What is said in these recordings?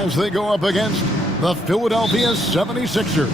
as they go up against the Philadelphia 76ers.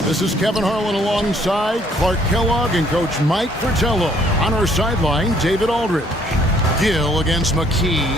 This is Kevin Harlan alongside Clark Kellogg and Coach Mike Fratello. On our sideline, David Aldridge. Gill against McKee.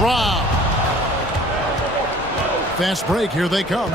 Rob. Fast break, here they come.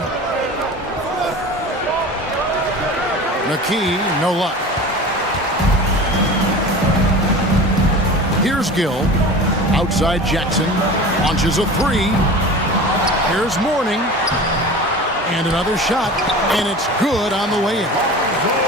McKee, no luck. Here's Gill. Outside Jackson. Launches a three. Here's Mourning. And another shot, and it's good on the way in.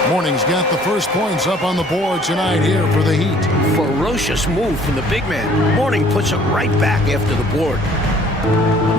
Mourning's got the first points up on the board tonight here for the Heat. Ferocious move from the big man. Mourning puts it right back after the board.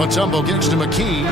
Mutombo gets to McKee.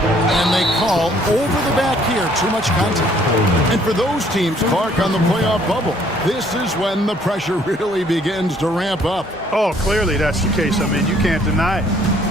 And they call over the back here. Too much contact. And for those teams, Clark, on the playoff bubble, this is when the pressure really begins to ramp up. Oh, clearly that's the case. I mean, you can't deny it.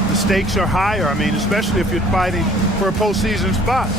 The stakes are higher. I mean, especially if you're fighting for a postseason spot.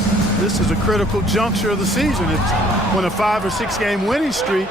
This is a critical juncture of the season. It's when a 5 or 6 game winning streak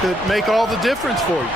could make all the difference for you.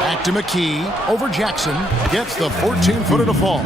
Back to McKee. Over Jackson. Gets the 14-footer to fall.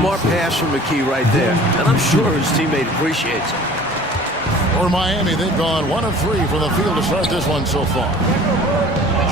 Smart pass from McKee right there. And I'm sure his teammate appreciates it. For Miami, they've gone 1 of 3 from the field to start this one so far.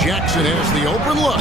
Jackson has the open look.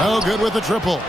No good with the triple.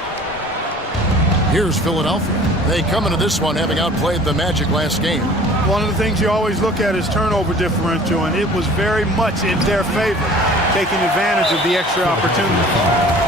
Here's Philadelphia. They come into this one having outplayed the Magic last game. One of the things you always look at is turnover differential, and it was very much in their favor, taking advantage of the extra opportunity.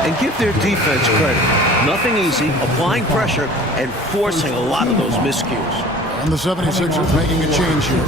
And give their defense credit. Nothing easy, applying pressure, and forcing a lot of those miscues. And the 76ers making a change here.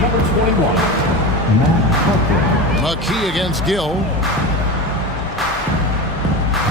Number 21, Matt McKee against Gill.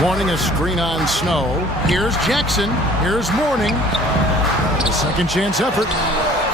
Mourning a screen on Snow. Here's Jackson. Here's Mourning. A second chance effort.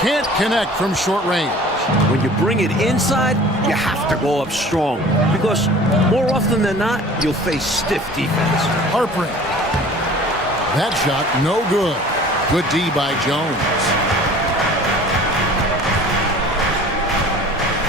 Can't connect from short range. When you bring it inside, you have to go up strong. Because more often than not, you'll face stiff defense. Harpering. That shot, no good. Good D by Jones.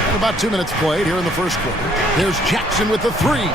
And about 2 minutes played here in the first quarter. There's Jackson with the three.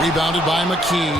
Rebounded by McKee.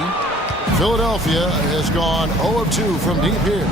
Philadelphia has gone 0 of 2 from deep here.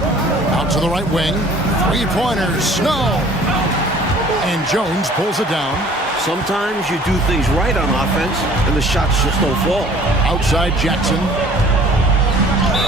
Out to the right wing. Three-pointers. Snow. And Jones pulls it down. Sometimes you do things right on offense, and the shots just don't fall. Outside Jackson.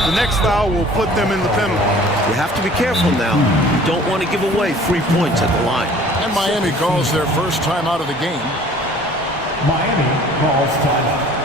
The next foul will put them in the penalty. You have to be careful now. You don't want to give away free points at the line. And Miami calls their first time out of the game. Miami calls timeout.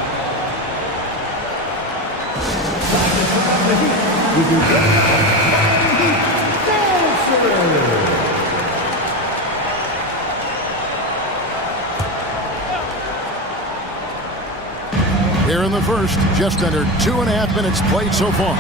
Here in the first, just under 2.5 minutes played so far.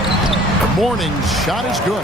Mourning's shot is good.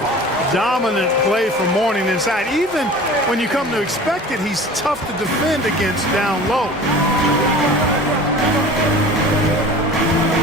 Dominant play from Mourning inside. Even when you come to expect it, he's tough to defend against down low.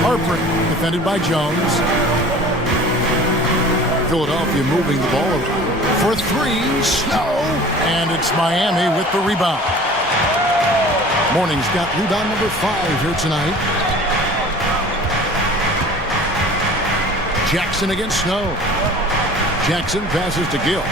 Harper defended by Jones. Philadelphia moving the ball around. For three, Snow. And it's Miami with the rebound. Mourning's got rebound number 5 here tonight. Jackson against Snow. Jackson passes to Gill.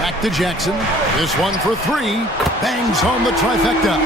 Back to Jackson. This one for 3. Bangs home the trifecta.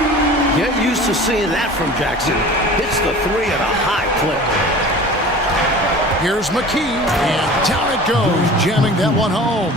Get used to seeing that from Jackson. Hits the 3 at a high clip. Here's McKee, and down it goes, jamming that one home.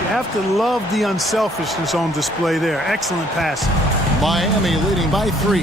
You have to love the unselfishness on display there. Excellent passing. Miami leading by 3.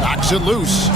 Knocks it loose.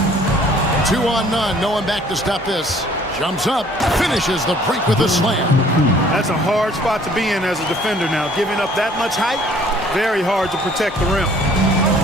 2 on none, no one back to stop this. Jumps up, finishes the break with a slam. That's a hard spot to be in as a defender now. Giving up that much height, very hard to protect the rim.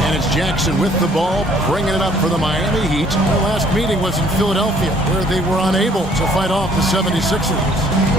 And it's Jackson with the ball, bringing it up for the Miami Heat. Their last meeting was in Philadelphia, where they were unable to fight off the 76ers.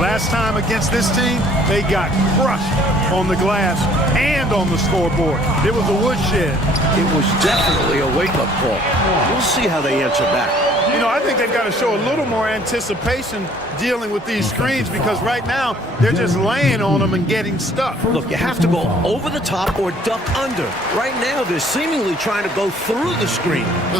Last time against this team, they got crushed on the glass and on the scoreboard. It was a woodshed. It was definitely a wake-up call. We'll see how they answer back. You know, I think they've got to show a little more anticipation dealing with these screens because right now they're just laying on them and getting stuck. Look, you have to go over the top or duck under. Right now, they're seemingly trying to go through the screen. The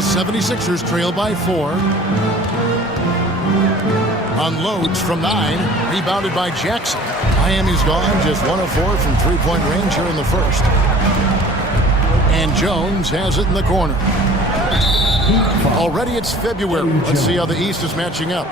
76ers trail by 4. Unloads from 9. Rebounded by Jackson. Miami's gone just 1 of 4 from three-point range here in the first. And Jones has it in the corner. Already it's February. Let's see how the East is matching up.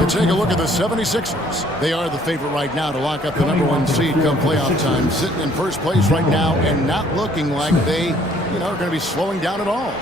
And take a look at the 76ers. They are the favorite right now to lock up the #1 seed come playoff time. Sitting in first place right now and not looking like they, are going to be slowing down at all.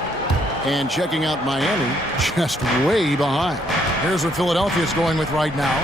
And checking out Miami, just way behind. Here's what Philadelphia is going with right now.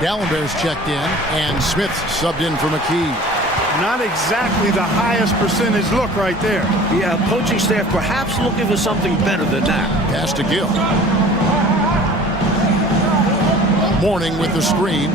Dallenberg's checked in, and Smith's subbed in for McKee. Not exactly the highest percentage look right there. Yeah, coaching staff perhaps looking for something better than that. Pass to Gill. Morning with the screen.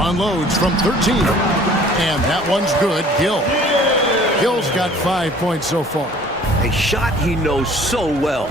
Unloads from 13. And that one's good. Gill. Gill's got 5 points so far. A shot he knows so well.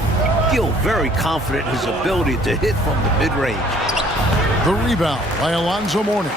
Gill very confident in his ability to hit from the mid-range. The rebound by Alonzo Mourning.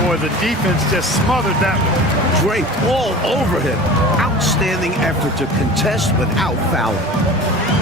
Boy, the defense just smothered that one. Draped all over him. Outstanding effort to contest without fouling.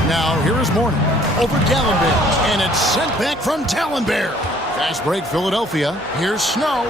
Now, here is Mourning over Dallenberg, and it's sent back from Dallenberg. Fast break, Philadelphia. Here's Snow.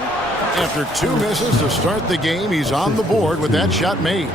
After 2 misses to start the game, he's on the board with that shot made.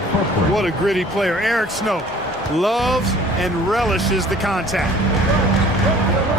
What a gritty player. Eric Snow loves and relishes the contact.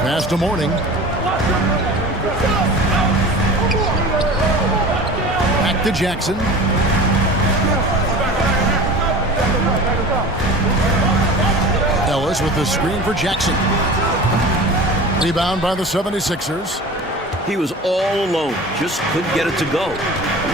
Pass to Mourning. Back to Jackson. Ellis with the screen for Jackson. Rebound by the 76ers. He was all alone, just couldn't get it to go.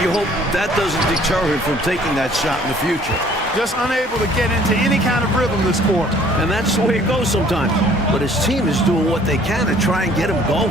You hope that doesn't deter him from taking that shot in the future. Just unable to get into any kind of rhythm this quarter. And that's the way it goes sometimes. But his team is doing what they can to try and get him going.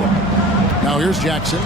Now here's Jackson.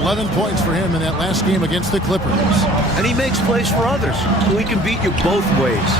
11 points for him in that last game against the Clippers. And he makes plays for others, so he can beat you both ways.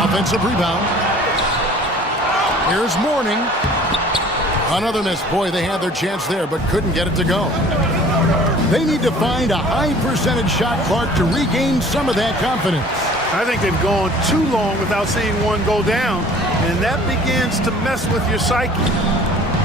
Offensive rebound. Here's Mourning. Another miss. Boy, they had their chance there, but couldn't get it to go. They need to find a high percentage shot, Clark, to regain some of that confidence. I think they've gone too long without seeing one go down, and that begins to mess with your psyche.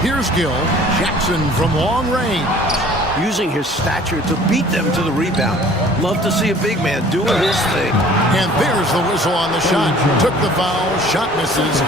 Here's Gill. Jackson from long range. Using his stature to beat them to the rebound. Love to see a big man doing his thing. And there's the whistle on the shot. Took the foul. Shot misses.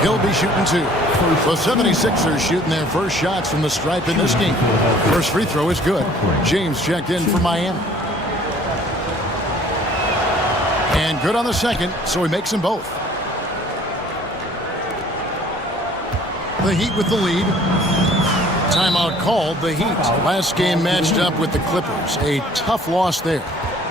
He'll be shooting 2. The 76ers shooting their first shots from the stripe in this game. First free throw is good. James checked in for Miami. And good on the second, so he makes them both. The Heat with the lead. Timeout called. The Heat last game matched up with the Clippers. A tough loss there.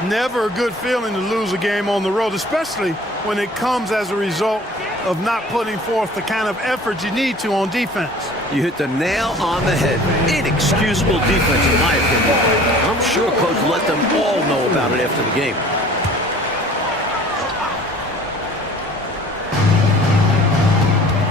Never a good feeling to lose a game on the road, especially when it comes as a result of not putting forth the kind of effort you need to on defense. You hit the nail on the head. Inexcusable defense, in my opinion. I'm sure Coach let them all know about it after the game.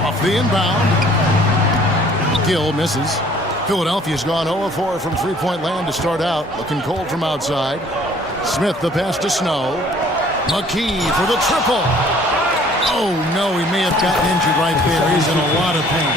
Off the inbound. Gill misses. Philadelphia's gone 0-4 from three-point land to start out. Looking cold from outside. Smith the pass to Snow. McKee for the triple. Oh, no, he may have gotten injured right there. He's in a lot of pain.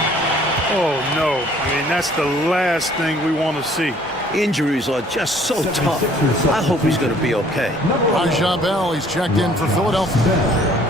Oh, no. I mean, that's the last thing we want to see. Injuries are just so tough. I hope he's going to be okay. Raja Bell, he's checked in for Philadelphia.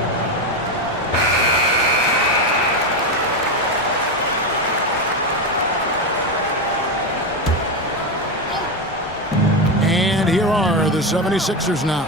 Here are the 76ers now.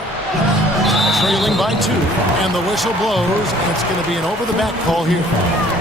Trailing by 2, and the whistle blows, and it's going to be an over-the-back call here.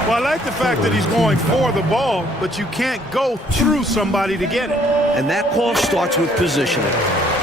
Well, I like the fact that he's going for the ball, but you can't go through somebody to get it. And that call starts with positioning.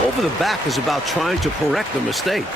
Over the back is about trying to correct the mistake.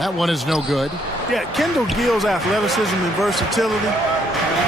That one is no good. Yeah, Kendall Gill's athleticism and versatility,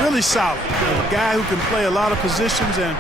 really solid. A guy who can play a lot of positions, and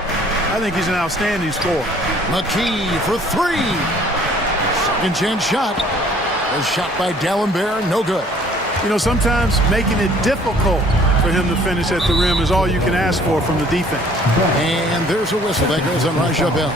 I think he's an outstanding scorer. McKee for 3. Second chance shot. A shot by Dallenberg, no good. You know, sometimes making it difficult for him to finish at the rim is all you can ask for from the defense. And there's a whistle that goes on Bell.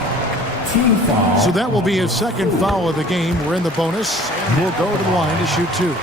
Team foul. So that will be his second foul of the game. We're in the bonus, and we'll go to the line to shoot 2.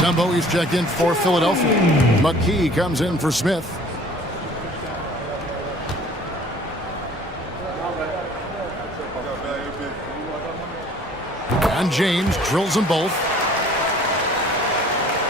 Tumbo is checked in for Philadelphia. McKee comes in for Smith. And James drills them both.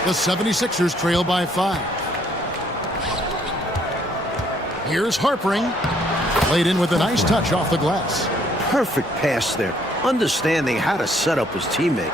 The 76ers trail by 5. Here's Harpering. Laid in with a nice touch off the glass. Perfect pass there, understanding how to set up his teammate.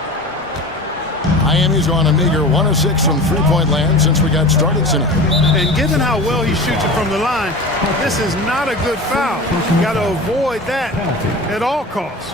Miami's on a meager 1 of 6 from three-point land since we got started tonight. And given how well he shoots it from the line, this is not a good foul. You got to avoid that at all costs.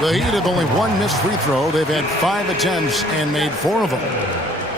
The Heat have only 1 missed free throw. They've had 5 attempts and made 4 of them.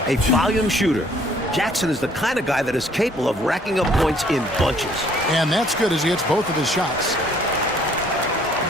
A volume shooter. Jackson is the kind of guy that is capable of racking up points in bunches. And that's good as he hits both of his shots.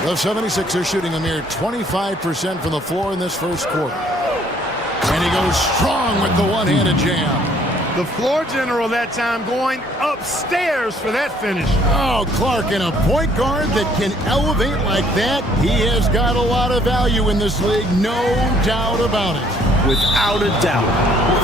The 76ers shooting a mere 25% from the floor in this first quarter. And he goes strong with the one-handed jam. The floor general that time going upstairs for that finish. Oh, Clark, and a point guard that can elevate like that, he has got a lot of value in this league, no doubt about it. Without a doubt.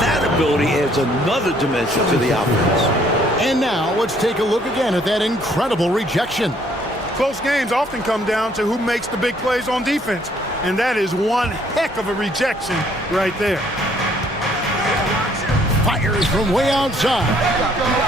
That ability adds another dimension to the offense. And now let's take a look again at that incredible rejection. Close games often come down to who makes the big plays on defense. And that is one heck of a rejection right there. Fires from way outside.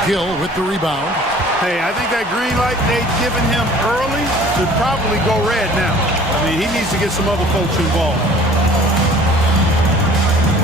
Gill with the rebound. Hey, I think that green light they'd given him early should probably go red now. I mean, he needs to get some other folks involved.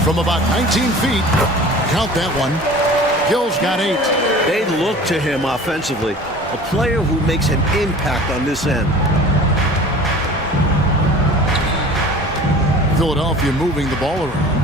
From about 19 feet, count that one, Gill's got 8. They look to him offensively, a player who makes an impact on this end. Philadelphia moving the ball around.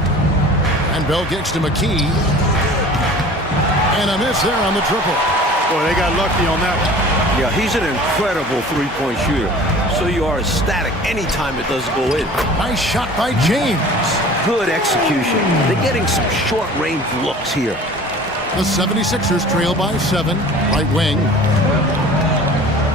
And Bell kicks to McKee. And a miss there on the triple. Boy, they got lucky on that one. Yeah, he's an incredible three-point shooter. So you are ecstatic anytime it doesn't go in. Nice shot by James. Good execution. They're getting some short-range looks here. The 76ers trail by 7. Right wing.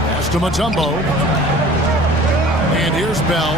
Pass to Mutombo. And here's Bell.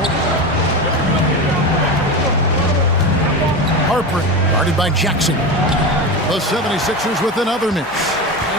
Harper guarded by Jackson. The 76ers with another miss.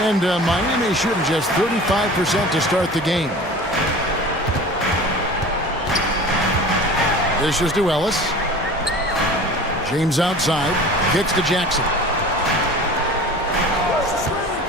And Miami shooting just 35% to start the game. Dishes to Ellis. James outside. Kicks to Jackson.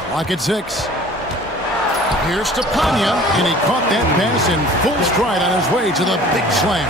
Clock at 6. Here's to Panya, and he caught that pass in full stride on his way to the big slam.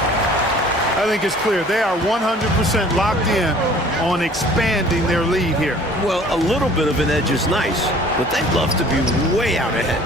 I think it's clear they are 100% locked in on expanding their lead here. Well, a little bit of an edge is nice, but they'd love to be way out ahead.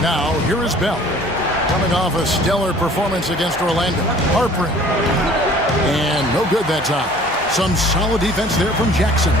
Now, here is Bell, coming off a stellar performance against Orlando. Harper. And no good that time. Some solid defense there from Jackson.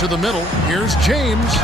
To the middle, here's James.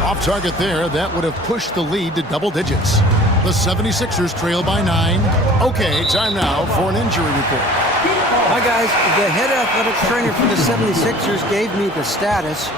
Off target there, that would have pushed the lead to double digits. The 76ers trail by 9. Okay, time now for an injury report. Hi guys, the head athletic trainer for the 76ers gave me the status,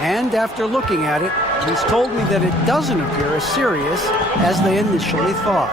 and after looking at it, he's told me that it doesn't appear as serious as they initially thought.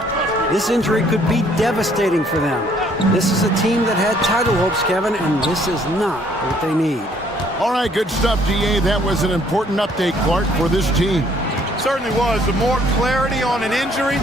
This injury could be devastating for them. This is a team that had title hopes, Kevin, and this is not what they need. All right, good stuff, DA. That was an important update, Clark, for this team. Certainly was. The more clarity on an injury,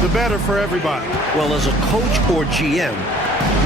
the better for everybody. Well, as a coach or GM,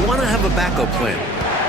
you want to have a backup plan,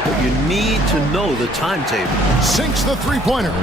but you need to know the timetable. Sinks the three-pointer.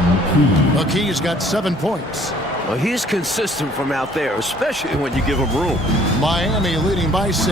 McKee's got 7 points. Well, he's consistent from out there, especially when you give him room. Miami leading by 6.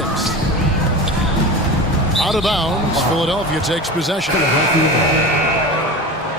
Out of bounds, Philadelphia takes possession.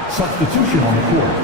Substitution on the court.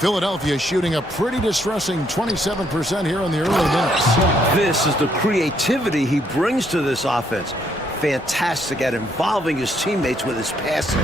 Philadelphia shooting a pretty distressing 27% here in the early minutes. This is the creativity he brings to this offense. Fantastic at involving his teammates with his passing.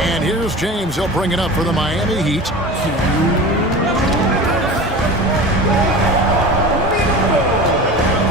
And here's James. He'll bring it up for the Miami Heat.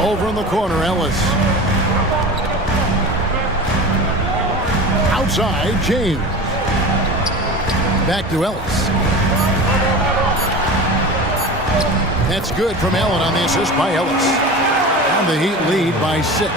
Over in the corner, Ellis. outside, James. Back to Ellis. That's good from Allen on the assist by Ellis. And the Heat lead by 6.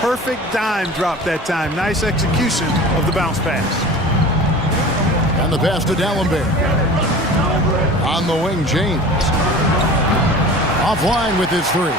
Perfect dime drop that time. Nice execution of the bounce pass. And the pass to D'Alembert. On the wing, James. Offline with his 3.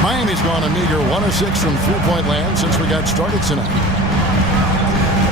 Miami's gone a meager 1 of 6 from three-point land since we got started tonight.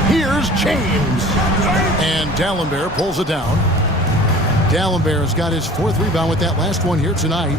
Here's James. And D'Alembert pulls it down. D'Alembert's got his 4th rebound with that last one here tonight.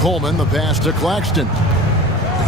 Coleman, the pass to Claxton.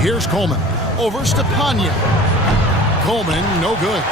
Here's Coleman. Over Stepanya. Coleman, no good.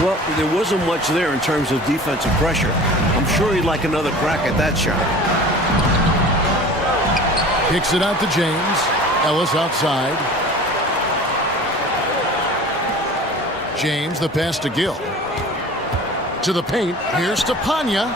Well, there wasn't much there in terms of defensive pressure. I'm sure he'd like another crack at that shot. Kicks it out to James. Ellis outside. James, the pass to Gill. To the paint. Here's Stepanya.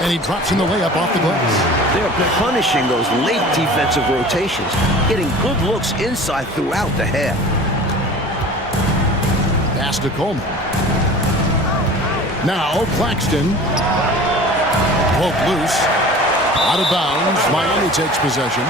And he drops in the layup off the glass. They're punishing those late defensive rotations, getting good looks inside throughout the half. Pass to Coleman. Now Claxton. Poked loose. Out of bounds. Miami takes possession.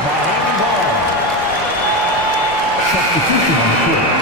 Substitution on the court.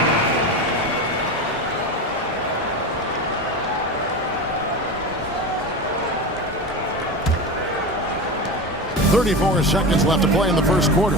34 seconds left to play in the first quarter.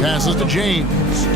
Passes to James.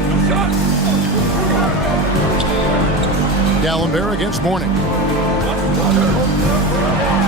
D'Alembert against Mourning.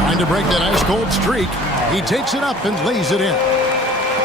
Trying to break that ice-cold streak. He takes it up and lays it in.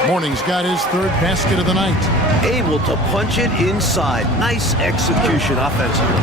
Mourning's got his 3rd basket of the night. Able to punch it inside. Nice execution offensively.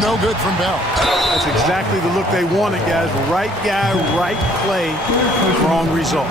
No good from Bell. That's exactly the look they wanted, guys. Right guy, right play, wrong result.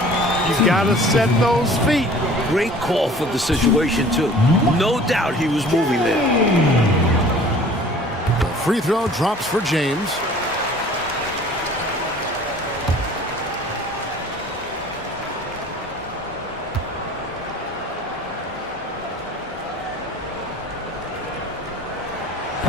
You've got to set those feet. Great call for the situation, too. No doubt he was moving there. Free throw drops for James.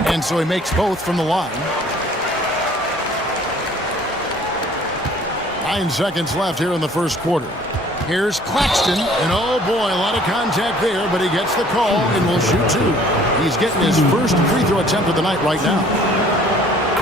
And so he makes both from the line. 9 seconds left here in the first quarter. Here's Claxton, and oh boy, a lot of contact there, but he gets the call and will shoot 2. He's getting his first free throw attempt of the night right now.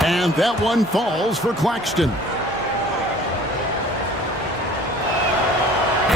And that one falls for Claxton.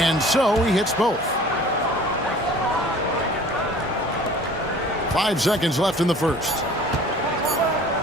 And so he hits both. 5 seconds left in the first.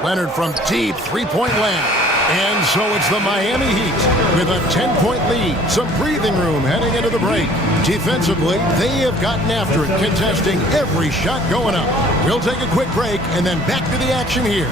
Leonard from deep three-point land. And so it's the Miami Heat with a 10-point lead. Some breathing room heading into the break. Defensively, they have gotten after it, contesting every shot going up. We'll take a quick break and then back to the action here.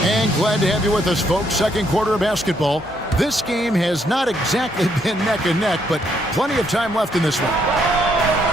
And glad to have you with us, folks. Second quarter of basketball. This game has not exactly been neck and neck, but plenty of time left in this one.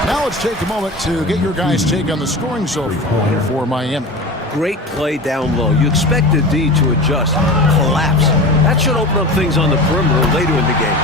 Now let's take a moment to get your guys' take on the scoring so far for Miami. Great play down low. You expect the D to adjust, collapse. That should open up things on the perimeter later in the game.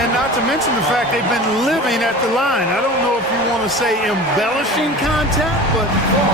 And not to mention the fact they've been living at the line. I don't know if you want to say embellishing contact, but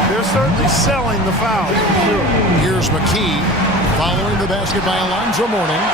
they're certainly selling the fouls for sure. Here's McKee following the basket by Alonzo Mourning.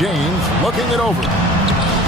James looking it over.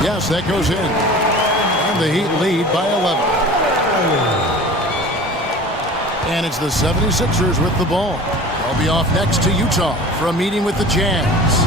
Yes, that goes in. And the Heat lead by 11. And it's the 76ers with the ball. They'll be off next to Utah for a meeting with the Jazz.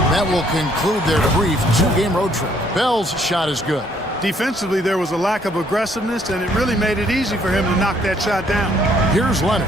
That will conclude their brief 2-game road trip. Bell's shot is good. Defensively, there was a lack of aggressiveness, and it really made it easy for him to knock that shot down. Here's Leonard.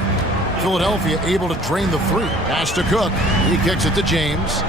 Philadelphia able to drain the three. Pass to Cook. He kicks it to James.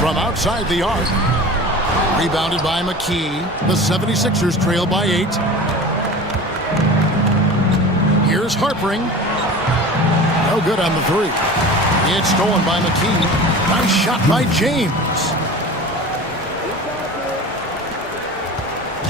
From outside the arc. Rebounded by McKee. The 76ers trail by 8. Here's Harpering. No good on the three. It's stolen by McKee. Nice shot by James.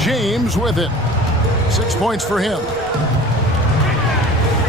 James with it. 6 points for him.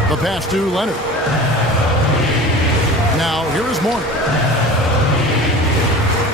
The pass to Leonard. Now here is Mourning.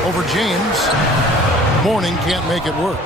Over James. Mourning can't make it work.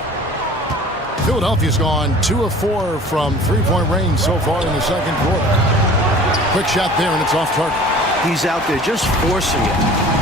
Philadelphia's gone 2 of 4 from three-point range so far in the second quarter. Quick shot there, and it's off target. He's out there just forcing it.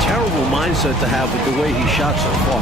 Terrible mindset to have with the way he shot so far.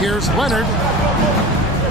Here's Leonard.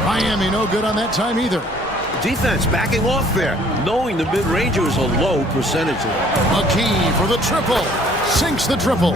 Miami no good on that time either. Defense backing off there, knowing the mid-ranger was a low percentage. McKee for the triple. Sinks the triple.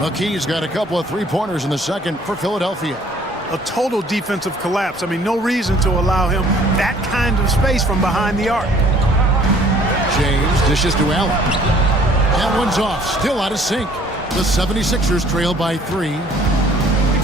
McKee's got a couple of three-pointers in the second for Philadelphia. A total defensive collapse. I mean, no reason to allow him that kind of space from behind the arc. James dishes to Allen. That one's off. Still out of sync. The 76ers trail by 3.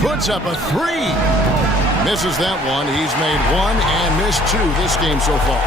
Puts up a 3. Misses that one. He's made 1 and missed 2 this game so far.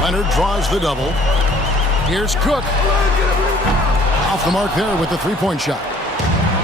Leonard draws the double. Here's Cook. Off the mark there with the three-point shot.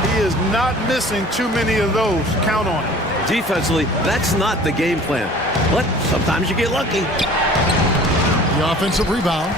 He is not missing too many of those. Count on it. Defensively, that's not the game plan. But sometimes you get lucky. The offensive rebound.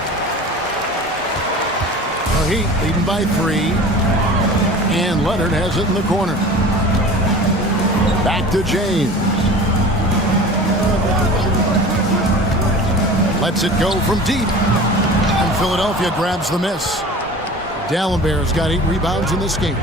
The Heat leading by 3. And Leonard has it in the corner. Back to James. Lets it go from deep. And Philadelphia grabs the miss. Dallenberg's got 8 rebounds in this game.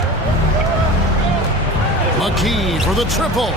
McKee for the triple.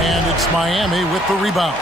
And it's Miami with the rebound.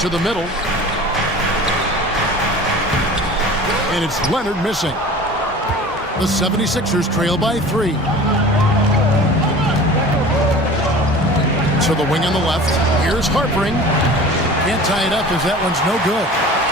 To the middle. And it's Leonard missing. The 76ers trail by 3. To the wing on the left. Here's Harpering. Can't tie it up as that one's no good.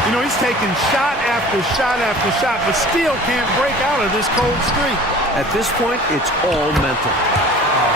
You know, he's taking shot after shot after shot, but still can't break out of this cold streak. At this point, it's all mental.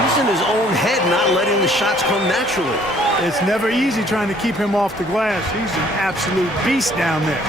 He's in his own head, not letting the shots come naturally. It's never easy trying to keep him off the glass. He's an absolute beast down there.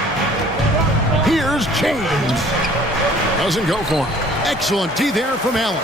Here's James. Doesn't go for him. Excellent D there from Allen.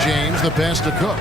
James, the pass to Cook.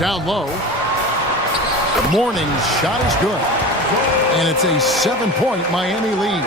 Down low. Mourning's shot is good. And it's a 7-point Miami lead.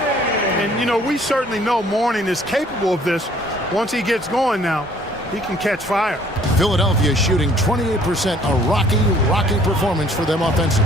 And, you know, we certainly know Mourning is capable of this. Once he gets going now, he can catch fire. Philadelphia shooting 28%. A rocky performance for them offensively.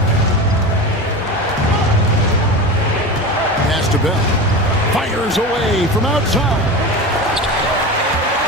Pass to Bell. Fires away from outside.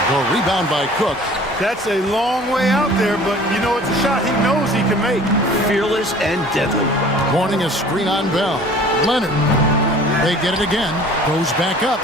The rebound by Cook. That's a long way out there, but, you know, it's a shot he knows he can make. Fearless and deadly. Warning a screen on Bell. Leonard. They get it again. Goes back up.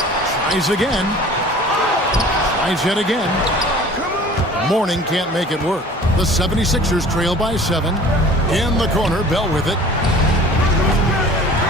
Tries again. Tries yet again. Mourning can't make it work. The 76ers trail by 7. In the corner, Bell with it.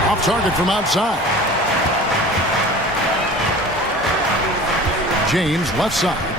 Off target from outside. James left side.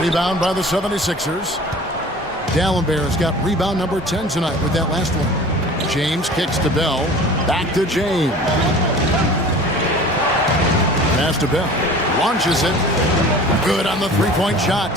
Rebound by the 76ers. Dallenberg's got rebound number 10 tonight with that last one. James kicks to Bell. Back to James. Pass to Bell. Launches it. Good on the three-point shot.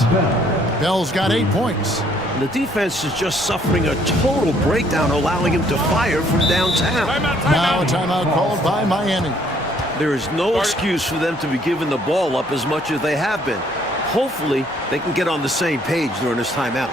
Bell's got 8 points. The defense is just suffering a total breakdown, allowing him to fire from downtown. Now a timeout called by Miami. There is no excuse for them to be giving the ball up as much as they have been. Hopefully, they can get on the same page during this timeout.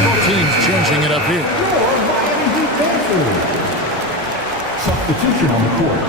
Both teams changing it up here. Substitution on the court.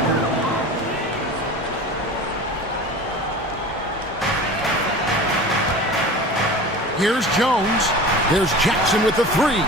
Here's Jones. There's Jackson with the 3.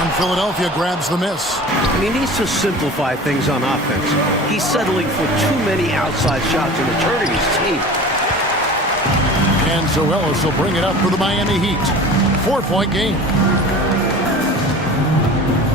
And Philadelphia grabs the miss. And he needs to simplify things on offense. He's settling for too many outside shots and it's hurting his team. And Zoelis will bring it up for the Miami Heat. 4-point game.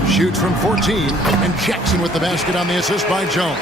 Shoots from 14, and Jackson with the basket on the assist by Jones.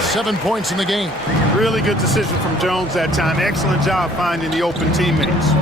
7 points in the game. Really good decision from Jones that time. Excellent job finding the open teammates.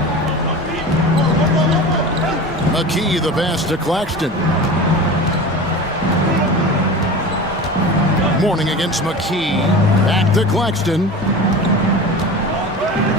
McKee the pass to Claxton. Mourning against McKee. Back to Claxton.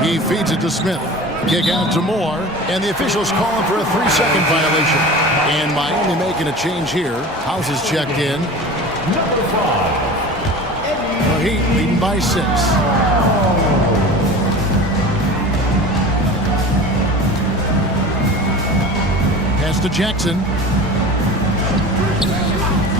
He feeds it to Smith. Kick out to Moore, and the officials calling for a 3-second violation. And Miami making a change here. House is checked in. The Heat leading by 6. Pass to Jackson.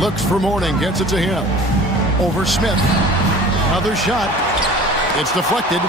Looks for Mourning, gets it to him. Over Smith. Another shot. It's deflected.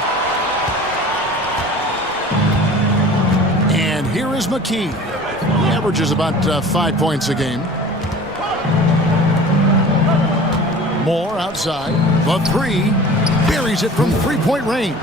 And here is McKee. He averages about 5 points a game. Moore outside. The 3. Buries it from 3-point range.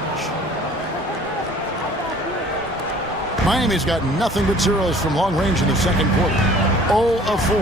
Miami's got nothing but zeros from long range in the second quarter. 0 of 4.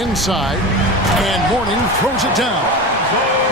Inside. And Mourning throws it down.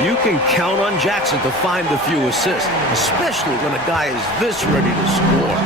You can count on Jackson to find a few assists, especially when a guy is this ready to score.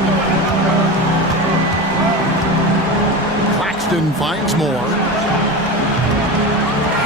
Claxton finds Moore.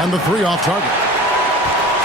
And the 3 off target.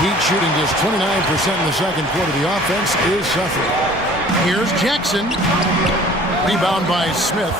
Heat shooting just 29% in the second quarter. The offense is suffering. Here's Jackson. Rebound by Smith.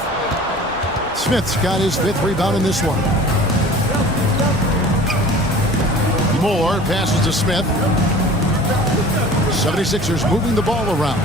Smith's got his 5th rebound in this one. Moore passes to Smith. 76ers moving the ball around.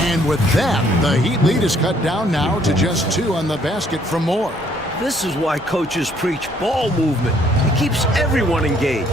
And with that, the Heat lead is cut down now to just 2 on the basket from Moore. This is why coaches preach ball movement. It keeps everyone engaged.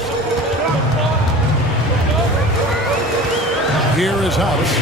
Here is House.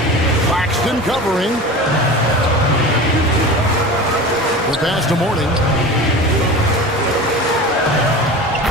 Claxton covering. The pass to Mourning.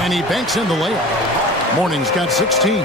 And he banks in the layup. Mourning's got 16.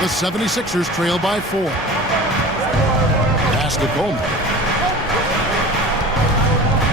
The 76ers trail by 4. Pass to Coleman.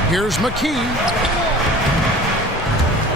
Here's McKee.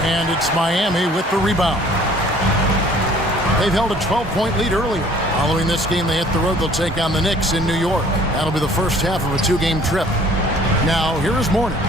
And it's Miami with the rebound. They've held a 12-point lead earlier. Following this game, they hit the road. They'll take on the Knicks in New York. That'll be the first half of a 2-game trip. Now, here is Mourning.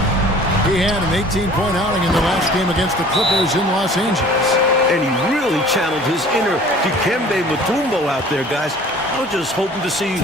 He had an 18-point outing in the last game against the Clippers in Los Angeles. And he really channeled his inner Dikembe Mutombo out there, guys. I was just hoping to see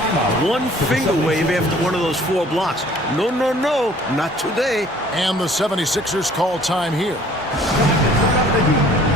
one finger wave after one of those 4 blocks. No, no, no, not today. And the 76ers call time here.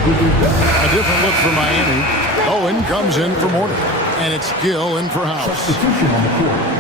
A different look for Miami. Owen comes in for Mourning. And it's Gill in for House. Substitution on the court.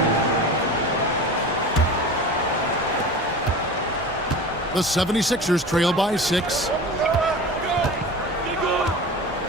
The 76ers trail by 6.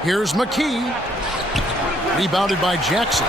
Here's McKee. Rebounded by Jackson.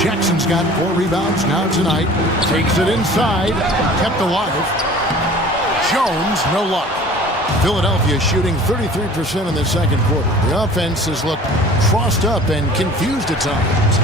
Jackson's got 4 rebounds now tonight. Takes it inside. Kept alive. Jones, no luck. Philadelphia shooting 33% in the second quarter. The offense has looked crossed up and confused at times.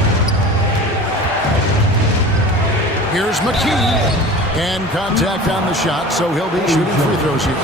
Here's McKee. And contact on the shot, so he'll be shooting free throws here.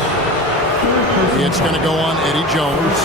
It's going to go on Eddie Jones.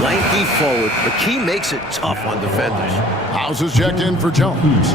Lanky forward. McKee makes it tough on defenders. House is checked in for Jones.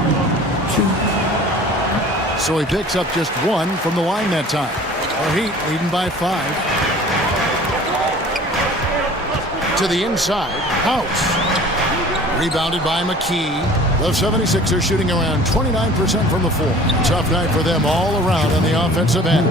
So he picks up just 1 from the line that time. The Heat leading by 5. To the inside, House. Rebounded by McKee. The 76ers shooting around 29% from the floor. Tough night for them all around on the offensive end.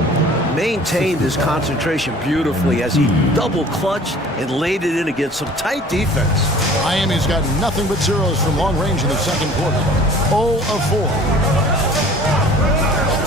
Maintained his concentration beautifully as he double clutched and laid it in against some tight defense. Miami's got nothing but zeros from long range in the second quarter. 0 of 4.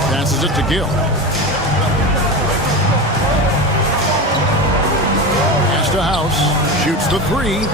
Passes it to Gill. Pass to House. Shoots the 3.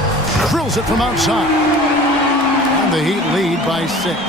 Drills it from outside. And the Heat lead by 6.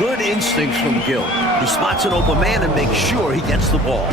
Good instincts from Gill. He spots an open man and makes sure he gets the ball.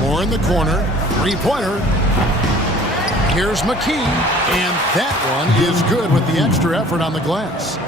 Moore in the corner. Three-pointer. Here's McKee. And that one is good with the extra effort on the glass.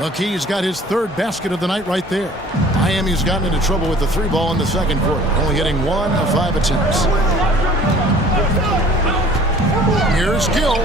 McKee's got his third basket of the night right there. Miami's gotten into trouble with the three ball in the second quarter, only hitting 1 of 5 attempts. Here's Gill.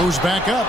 Goes back up.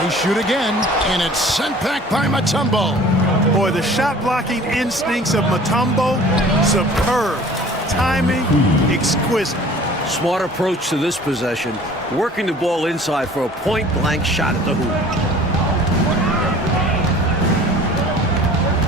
They shoot again, and it's sent back by Mutombo. Boy, the shot blocking instincts of Mutombo, superb. Timing, exquisite. Smart approach to this possession, working the ball inside for a point-blank shot at the hoop.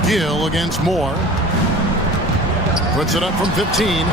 Gill against Moore. Puts it up from 15.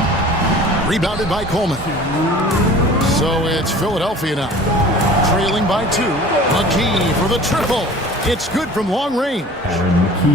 Rebounded by Coleman. So it's Philadelphia now. Trailing by 2. McKee for the triple. It's good from long range.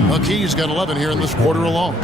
McKee's got 11 here in this quarter alone.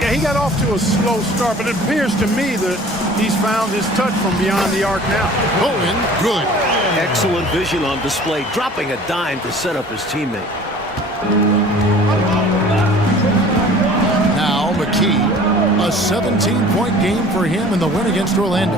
Yeah, he got off to a slow start, but it appears to me that he's found his touch from beyond the arc now. Going good. Excellent vision on display, dropping a dime to set up his teammate. Now McKee, a 17-point game for him in the win against Orlando.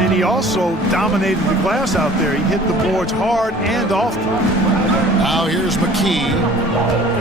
And he also dominated the glass out there. He hit the boards hard and often. Now here's McKee.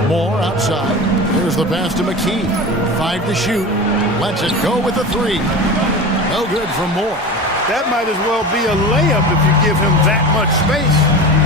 Moore outside. There's the pass to McKee. 5 to shoot. Lets it go with a 3. No good from Moore. That might as well be a layup if you give him that much space.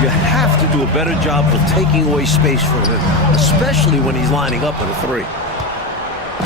You have to do a better job of taking away space from him, especially when he's lining up at a 3.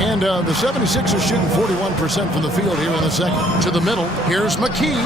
And the 76ers shooting 41% from the field here in the second. To the middle, here's McKee.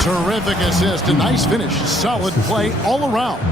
Terrific assist, a nice finish. Solid play all around.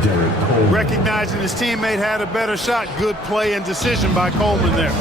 Recognizing his teammate had a better shot. Good play and decision by Coleman there.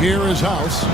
Here is House.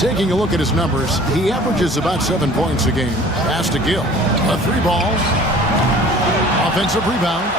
Taking a look at his numbers, he averages about 7 points a game. Pass to Gill. A 3 ball. Offensive rebound.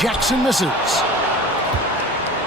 Jackson misses.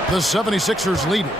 The 76ers leading.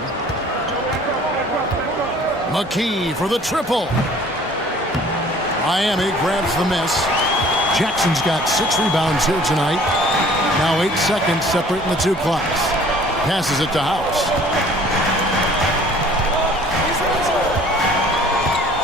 McKee for the triple. Miami grabs the miss. Jackson's got 6 rebounds here tonight. Now 8 seconds separating the 2 clocks. Passes it to House.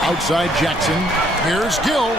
Outside Jackson. Here's Gill.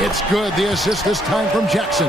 It's good. The assist this time from Jackson.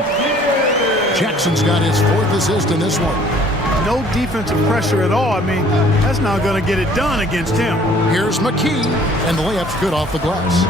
Jackson's got his 4th assist in this one. No defensive pressure at all. I mean, that's not going to get it done against him. Here's McKee, and the layup's good off the glass.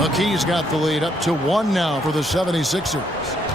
McKee's got the lead up to 1 now for the 76ers.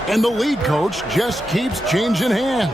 And the lead coach just keeps changing hands.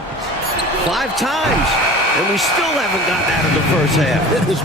5 times, and we still haven't gotten out of the first half. It is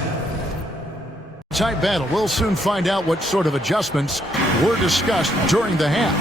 tight battle. We'll soon find out what sort of adjustments were discussed during the half.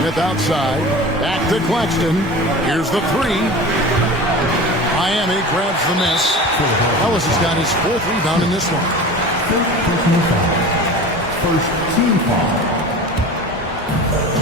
Smith outside. Back to Claxton. Here's the 3. Miami grabs the miss. Ellis has got his 4th rebound in this one. First team foul.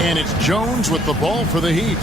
And it's Jones with the ball for the Heat.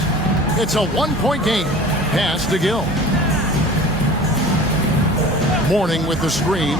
It's a 1-point game. Pass to Gill. Mourning with the screen.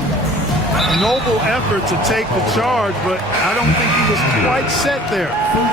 Noble effort to take the charge, but I don't think he was quite set there.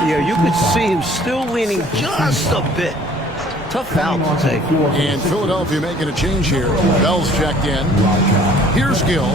Yeah, you could see him still leaning just a bit. Tough foul to take. And Philadelphia making a change here. Bell's checked in. Here's Gill.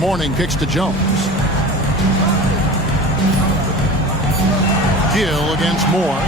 Mourning kicks to Jones. Gill against Moore.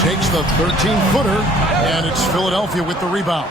Takes the 13-footer, and it's Philadelphia with the rebound.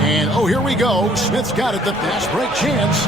And, oh, here we go. Smith's got it. The fast break chance.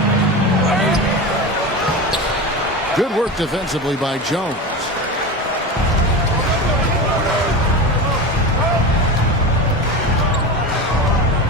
Good work defensively by Jones.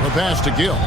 The pass to Gill.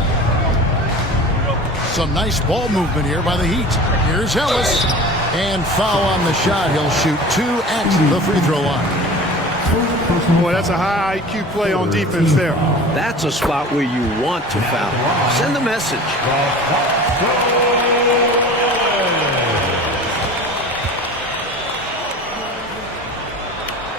Some nice ball movement here by the Heat. Here's Ellis. And foul on the shot. He'll shoot 2 at the free throw line. Boy, that's a high IQ play on defense there. That's a spot where you want to foul. Send a message.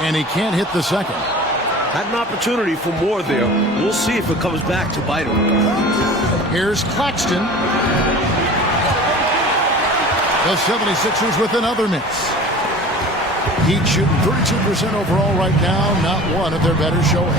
And he can't hit the second. Had an opportunity for more there. We'll see if it comes back to bite him. Here's Claxton. The 76ers with another miss. Heat shooting 32% overall right now. Not one of their better showings.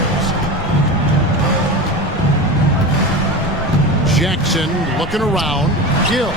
Jackson looking around. Gill.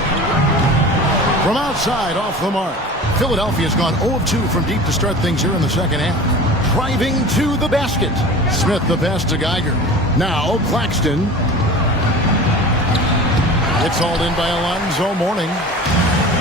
From outside, off the mark. Philadelphia's gone 0 of 2 from deep to start things here in the second half. Driving to the basket. Smith the pass to Geiger. Now Claxton. It's hauled in by Alonzo Mourning.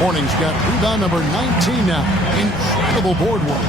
Mourning's got rebound number 19 now. Incredible board work.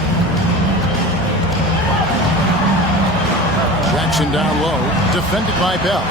Jackson down low. Defended by Bell.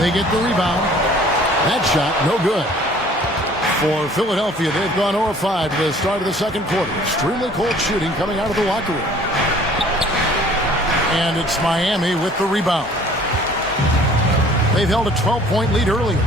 They get the rebound. That shot, no good. For Philadelphia, they've gone 0 of 5 to the start of the second quarter. Extremely cold shooting coming out of the locker room. And it's Miami with the rebound. They've held a 12-point lead earlier.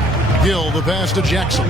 Gill the pass to Jackson.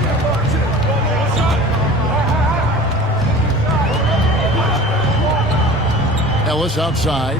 Ellis outside.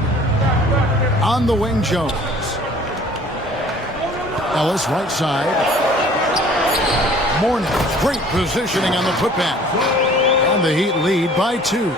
On the wing, Jones. Ellis right side. Mourning. Great positioning on the putback. And the Heat lead by 2.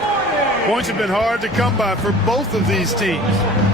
Points have been hard to come by for both of these teams.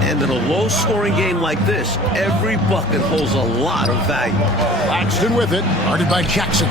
And in a low-scoring game like this, every bucket holds a lot of value. Claxton with it. Guarded by Jackson.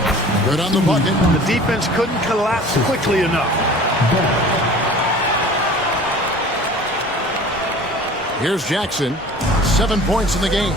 Good on the bucket. The defense couldn't collapse quickly enough. Here's Jackson. 7 points in the game.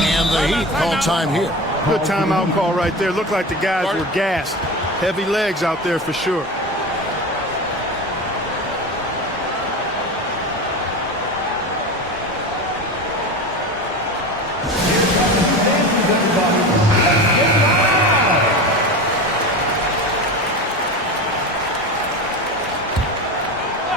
And the Heat call time here. Good timeout call right there. Looked like the guys were gassed. Heavy legs out there for sure.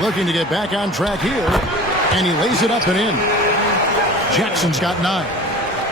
Looking to get back on track here. And he lays it up and in. Jackson's got 9.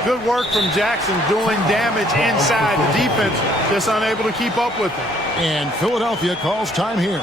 Good work from Jackson doing damage inside. The defense just unable to keep up with him. And Philadelphia calls time here.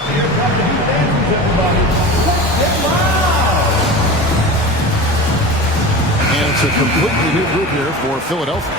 And it's a completely new group here for Philadelphia.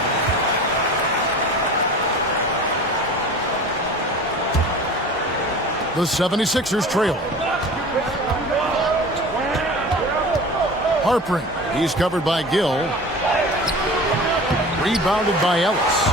The 76ers trail. Harpering. He's covered by Gill. Rebounded by Ellis.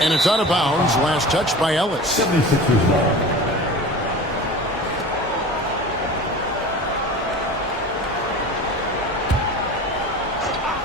And it's out of bounds. Last touch by Ellis. 76ers ball.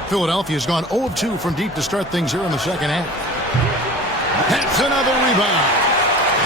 Philadelphia's gone 0 of 2 from deep to start things here in the second half. That's another rebound.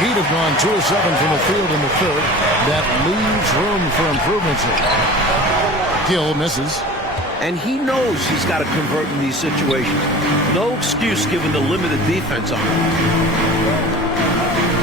Heat have gone 2 of 7 from the field in the third. That leaves room for improvements here. Gill misses. And he knows he's got to convert in these situations. No excuse given the limited defense on him.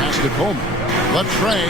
Pass to Coleman. Latrey.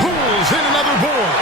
Pulls in another board.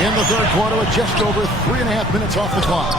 In the third quarter with just over 3.5 minutes off the clock.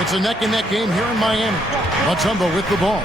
It's a neck-and-neck game here in Miami. Mutombo with the ball.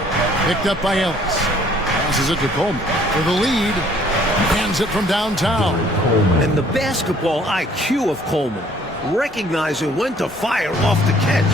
Picked up by Ellis. Passes it to Coleman for the lead. Hands it from downtown. And the basketball IQ of Coleman, recognizing when to fire off the catch.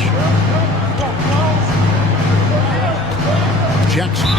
Jackson.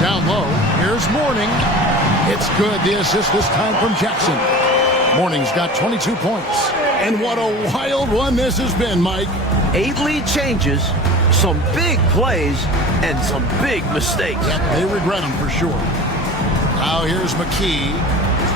Down low. Here's Mourning. It's good. The assist this time from Jackson. Mourning's got 22 points. And what a wild one this has been, Mike. 8 lead changes, some big plays, and some big mistakes. Yep, they regret them for sure. Now here's McKee.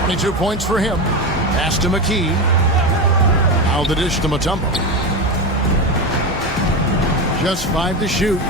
22 points for him. Pass to McKee. Now the dish to Mutombo. Just 5 to shoot.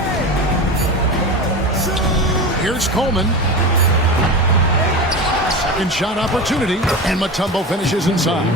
Here's Coleman. Second shot opportunity, and Mutombo finishes inside.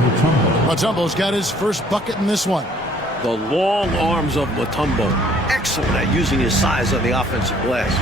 Mutombo's got his first bucket in this one. The long arms of Mutombo. Excellent at using his size on the offensive glass.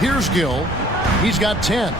Here's Gill. He's got 10.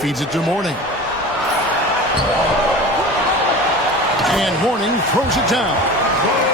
Feeds it to Mourning. And Mourning throws it down.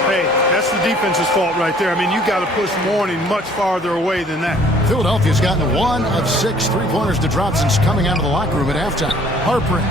Hey, that's the defense's fault right there. I mean, you got to push Mourning much farther away than that. Philadelphia's gotten 1 of 6 three-pointers to drop since coming out of the locker room at halftime. Harper.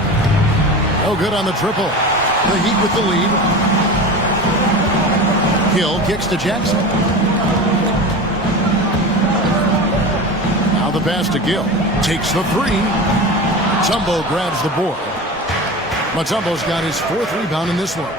No good on the triple. The Heat with the lead. Hill kicks to Jackson. Now the pass to Gill. Takes the three. Mutombo grabs the board. Mutombo's got his 4th rebound in this one.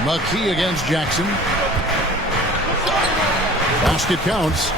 McKee against Jackson. Basket counts.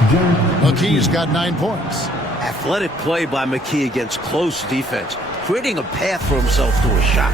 McKee's got 9 points. Athletic play by McKee against close defense, creating a path for himself to a shot.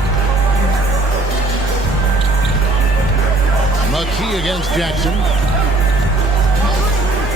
McKee against Jackson.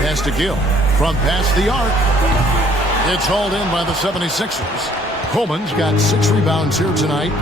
Pass to Gill. From past the arc. It's hauled in by the 76ers. Coleman's got 6 rebounds here tonight.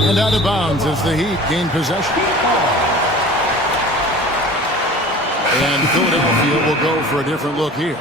And out of bounds as the Heat gain possession. And Philadelphia will go for a different look here.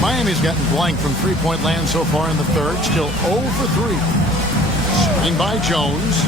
Miami's gotten blank from three-point land so far in the third. Still 0 for 3. Screen by Jones.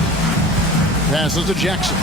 Passes to Jackson.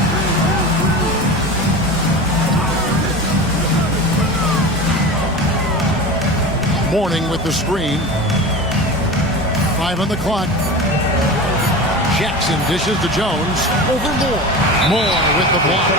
Mourning with the screen. 5 on the clock. Jackson dishes to Jones. Over Moore. Moore with the block.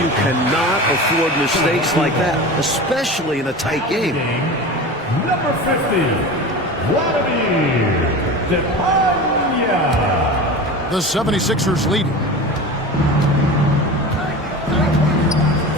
You cannot afford mistakes like that, especially in a tight game. Number 50, Vladimir DePaula. The 76ers leading.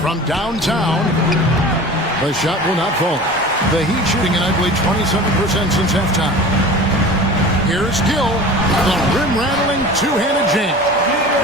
From downtown, the shot will not fall. The Heat shooting an ugly 27% since halftime. Here's Gill, the rim-rattling two-handed jam.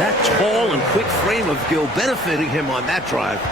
That tall and quick frame of Gill benefiting him on that drive.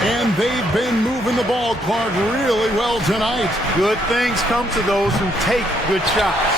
And they've been moving the ball, Clark, really well tonight. Good things come to those who take good shots.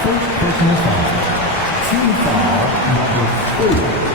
First personal foul. Team foul number 4.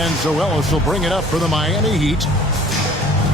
And Zoelis will bring it up for the Miami Heat.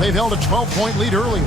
They've held a 12-point lead earlier.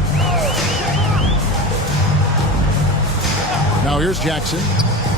Now here's Jackson.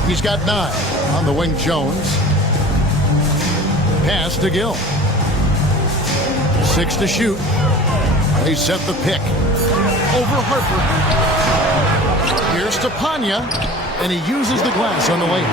He's got 9 on the wing. Jones. Pass to Gill. 6 to shoot. They set the pick. Over Harper. Here's to Panya. And he uses the glass on the lane.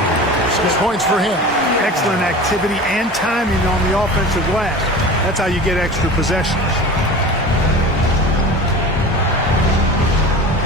6 points for him. Excellent activity and timing on the offensive glass. That's how you get extra possessions.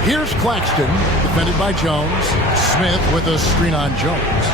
Here's Claxton, defended by Jones. Smith with a screen on Jones.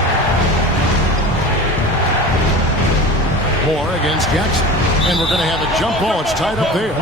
Moore against Jackson. And we're going to have a jump ball. It's tied up there.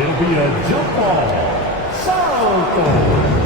It'll be a jump ball. South.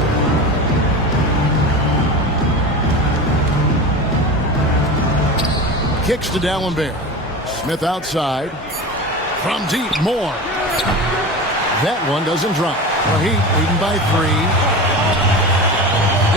Kicks to Dallenberg. Smith outside. From deep, Moore. That one doesn't drop. The Heat leading by 3.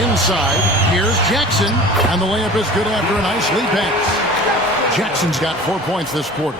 Inside, here's Jackson. And the layup is good after a nice lead pass. Jackson's got 4 points this quarter.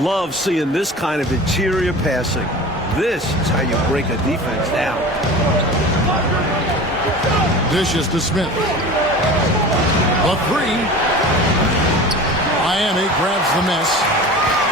Love seeing this kind of interior passing. This is how you break a defense down. Dishes to Smith. A 3. Miami grabs the miss.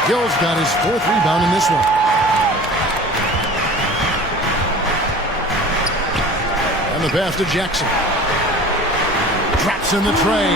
Gill's got his 4th rebound in this one. And the pass to Jackson. Traps in the tray.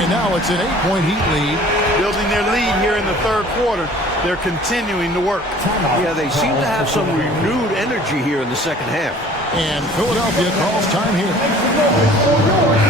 And now it's an 8-point Heat lead. Building their lead here in the third quarter. They're continuing to work. Yeah, they seem to have some renewed energy here in the second half. And Philadelphia calls time here.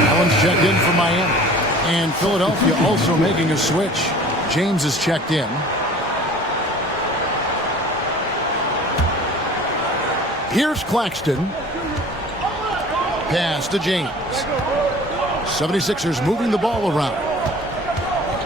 Allen's checked in for Miami. And Philadelphia also making a switch. James is checked in. Here's Claxton. Pass to James. 76ers moving the ball around.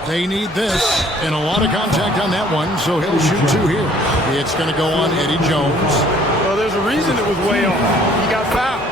They need this, and a lot of contact on that one, so he'll shoot 2 here. It's going to go on Eddie Jones. Well, there's a reason it was way off. He got fouled.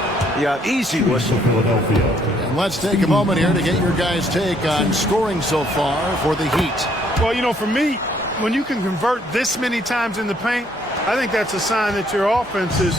Yeah, easy whistle. Philadelphia. And let's take a moment here to get your guys' take on scoring so far for the Heat. Well, you know, for me, when you can convert this many times in the paint, I think that's a sign that your offense is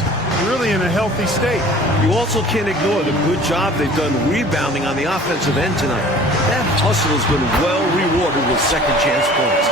really in a healthy state. You also can't ignore the good job they've done rebounding on the offensive end tonight. That hustle has been well rewarded with second chance points.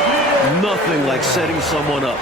Nothing like setting someone up.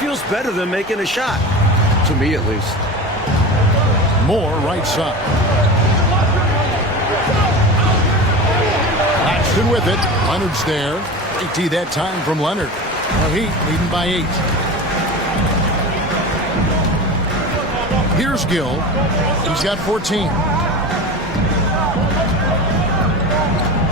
Feels better than making a shot. To me, at least. Moore right side. Claxton with it. Leonard's there. 80 that time from Leonard. The Heat leading by 8. Here's Gill. He's got 14.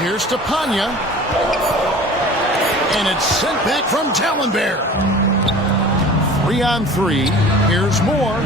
Here's Stepanya. And it's sent back from Tallenberg. 3-on-3. Here's Moore.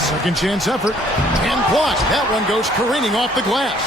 Second chance effort. And blocked. That one goes careening off the glass.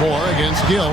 Moore against Gill.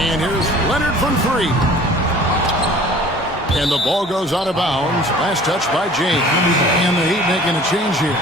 And here's Leonard from 3. And the ball goes out of bounds. Last touch by James. And the Heat making a change here.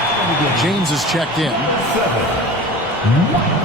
James is checked in. 7.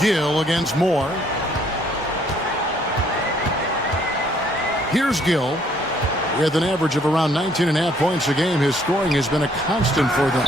Gill against Moore. Here's Gill. With an average of around 19.5 points a game, his scoring has been a constant for them.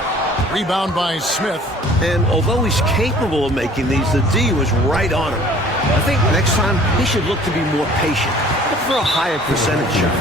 Rebound by Smith. And although he's capable of making these, the D was right on him. I think next time he should look to be more patient. Look for a higher percentage shot.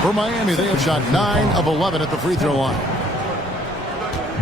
For Miami, they have shot 9 of 11 at the free throw line.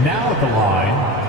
Now at the line.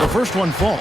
The first one falls.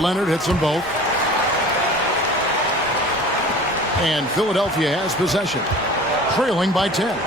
Leonard hits them both. And Philadelphia has possession, trailing by 10.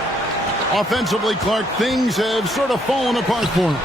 Offensively, Clark, things have sort of fallen apart for him.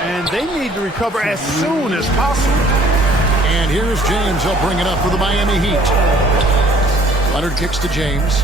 And they need to recover as soon as possible. And here's James. He'll bring it up for the Miami Heat. Leonard kicks to James.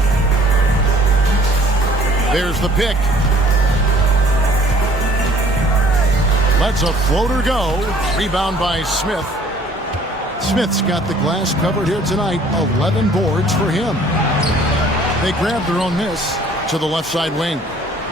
There's the pick. Lets a floater go. Rebound by Smith. Smith's got the glass covered here tonight. 11 boards for him. They grab their own miss to the left side wing.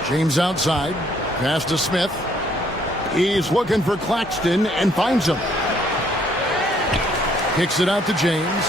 James outside. Pass to Smith. He's looking for Claxton and finds him. Kicks it out to James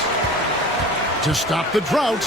to stop the drought.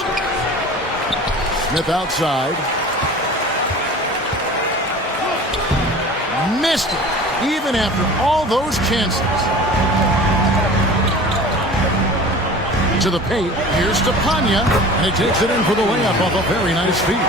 Smith outside. Missed it, even after all those chances. To the paint. Here's Stepanya, and he takes it in for the layup off a very nice feed.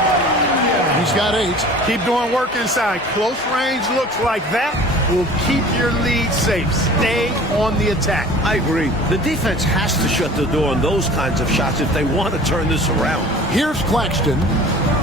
He's got 8. Keep doing work inside. Close range looks like that will keep your lead safe. Stay on the attack. I agree. The defense has to shut the door on those kinds of shots if they want to turn this around. Here's Claxton,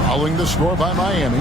following the score by Miami.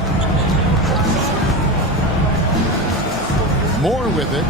Moore with it.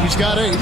He's got 8.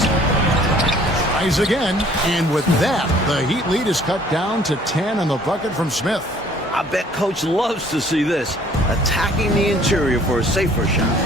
Tries again. And with that, the Heat lead is cut down to 10 on the bucket from Smith. I bet Coach loves to see this. Attacking the interior for a safer shot.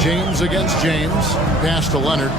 James against James. Pass to Leonard.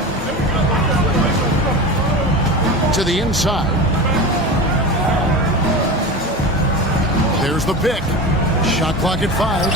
To the inside. There's the pick. Shot clock at 5.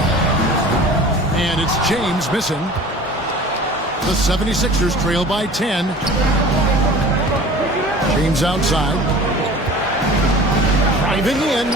And it's James missing. The 76ers trail by 10. James outside. Driving in.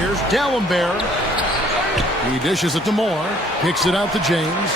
Here's Dallenberg. He dishes it to Moore. Kicks it out to James.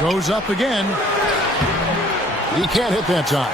Goes up again. He can't hit that time.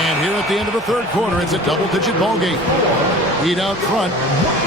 And here at the end of the third quarter, it's a double-digit ball game. Lead out front.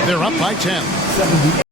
They're up by 10.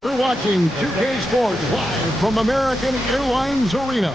We're watching 2K Sports live from American Airlines Arena.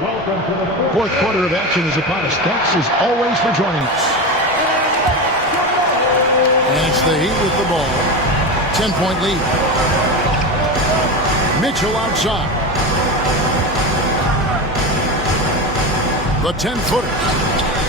Welcome to the Fourth quarter of action is upon us. Thanks as always for joining us. And it's the Heat with the ball. 10-point lead. Mitchell outside. The 10-footer.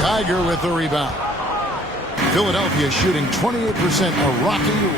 Geiger with the rebound. Philadelphia shooting 28%. A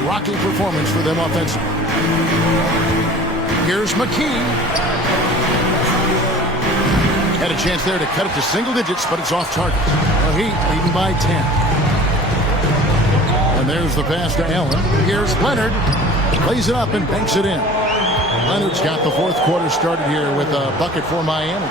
rocky performance for them offensively. Here's McKee. Had a chance there to cut it to single digits, but it's off target. The Heat leading by 10. And there's the pass to Allen. Here's Leonard. Lays it up and banks it in. Leonard's got the fourth quarter started here with a bucket for Miami.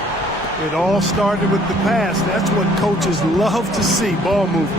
It all started with the pass. That's what coaches love to see, ball movement.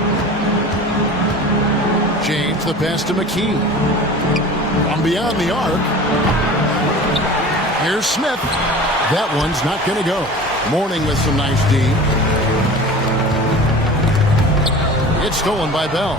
James, the pass to McKee. From beyond the arc. Here's Smith. That one's not going to go. Mourning with some nice D. It's stolen by Bell.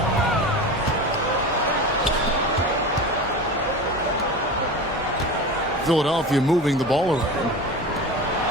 Philadelphia moving the ball around.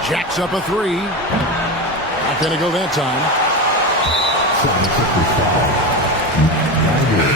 Jacks up a three. Not going to go that time.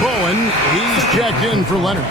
Bowen, he's checked in for Leonard.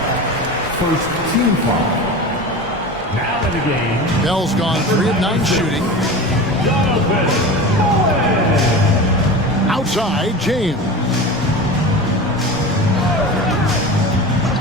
first team foul. Now in the game, Bell's gone 3 of 9 shooting. Outside, James.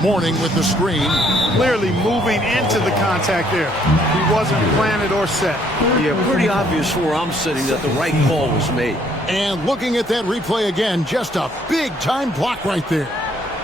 Mourning with the screen. Clearly moving into the contact there. He wasn't planted or set. Yeah, pretty obvious where I'm sitting that the right call was made. And looking at that replay again, just a big-time block right there.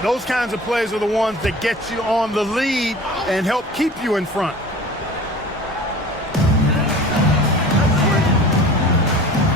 Those kinds of plays are the ones that get you on the lead and help keep you in front.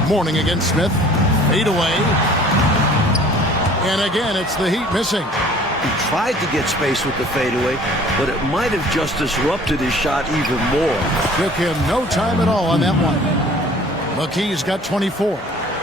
Mourning against Smith. Fade away. And again, it's the Heat missing. He tried to get space with the fadeaway, but it might have just disrupted his shot even more. Took him no time at all on that one. McKee's got 24.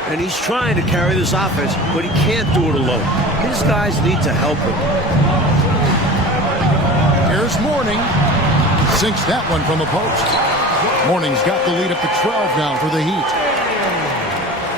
And he's trying to carry this offense, but he can't do it alone. His guys need to help him. Here's Mourning. Sinks that one from the post. Mourning's got the lead up to 12 now for the Heat.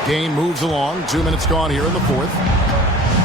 Game moves along. 2 minutes gone here in the fourth.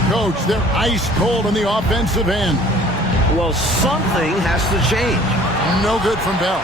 Coach, they're ice cold on the offensive end. Well, something has to change. No good from Bell.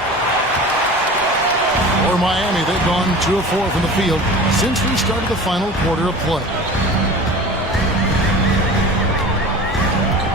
For Miami, they've gone 2 of 4 from the field since we started the final quarter of play.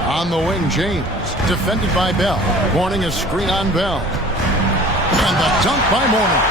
On the wing, James, defended by Bell. Mourning a screen on Bell. And the dunk by Mourning.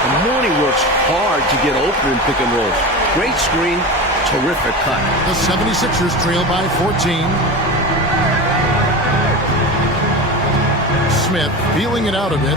And Mourning works hard to get open and pick and rolls. Great screen, terrific cut. The 76ers trail by 14. Smith feeling it out a bit.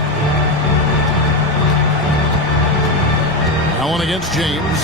Allen against James.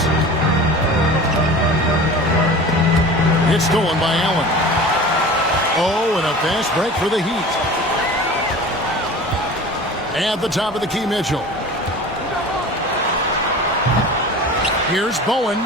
It's stolen by Allen. Oh, and a fast break for the Heat. At the top of the key, Mitchell. Here's Bowen.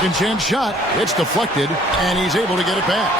Second chance shot. It's deflected, and he's able to get it back.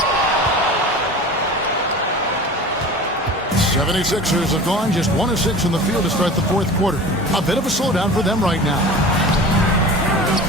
76ers have gone just 1 of 6 from the field to start the fourth quarter. A bit of a slowdown for them right now.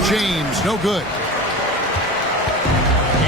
James, no good.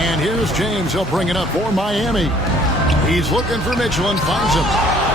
And here's James. He'll bring it up for Miami. He's looking for Mitchell and finds him.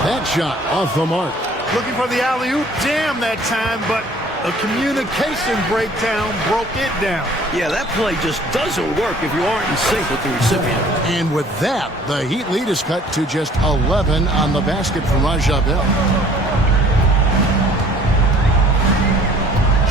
That shot off the mark. Looking for the alley-oop jam that time, but a communication breakdown broke it down. Yeah, that play just doesn't work if you aren't in sync with the recipient. And with that, the Heat lead is cut to just 11 on the basket from Raja Bell.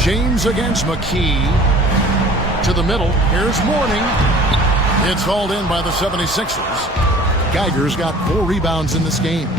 James against McKee. To the middle. Here's Mourning. It's hauled in by the 76ers. Geiger's got 4 rebounds in this game.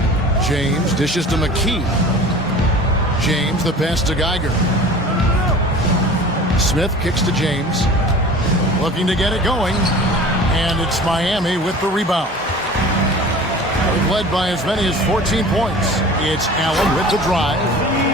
James dishes to McKee. James, the pass to Geiger. Smith kicks to James. Looking to get it going. And it's Miami with the rebound. They've led by as many as 14 points. It's Allen with the drive.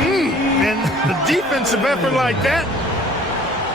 And the defensive effort like that,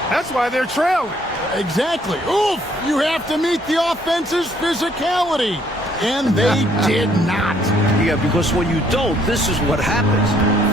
that's why they're trailing. Exactly. Oof! You have to meet the offense's physicality. And they did not. Yeah, because when you don't, this is what happens.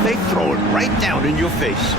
They throw it right down in your face.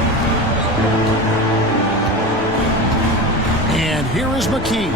And here is McKee.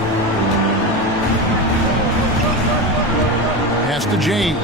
Pass to James.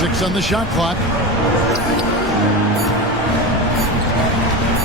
6 on the shot clock.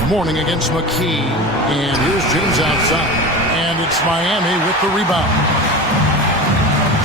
Mourning against McKee. And here's James outside. And it's Miami with the rebound.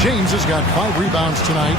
James has got 5 rebounds tonight.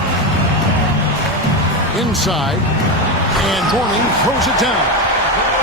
Inside. And Mourning throws it down.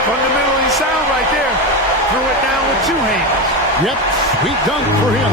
Fundamentally sound right there. Threw it down with 2 hands. Yep, sweet dunk for him.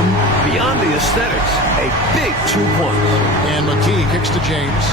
Beyond the aesthetics, a big 2 points. And McKee kicks to James.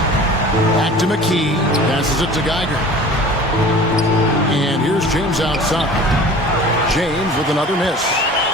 Back to McKee. Passes it to Geiger. And here's James outside. James with another miss.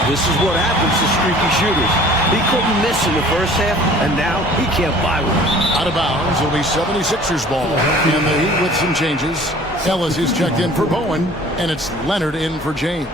This is what happens to streaky shooters. He couldn't miss in the first half, and now he can't buy one. Out of bounds, it'll be 76ers ball. And the Heat with some changes. Ellis is checked in for Bowen, and it's Leonard in for James.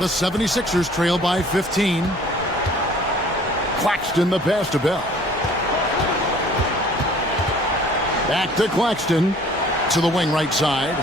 The 76ers trail by 15. Claxton the pass to Bell. Back to Claxton. To the wing right side.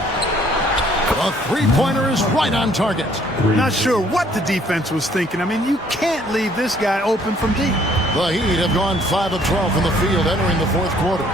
A three-pointer is right on target. Not sure what the defense was thinking. I mean, you can't leave this guy open from deep. The Heat have gone 5 of 12 from the field entering the fourth quarter.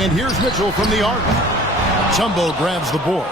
And here's Mitchell from the arc. Mutombo grabs the board.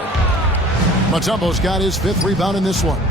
Mutombo's got his 5th rebound in this one.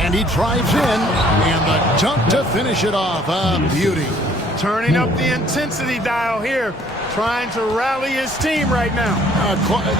And he drives in. And the dunk to finish it off. A beauty. Turning up the intensity dial here. Trying to rally his team right now.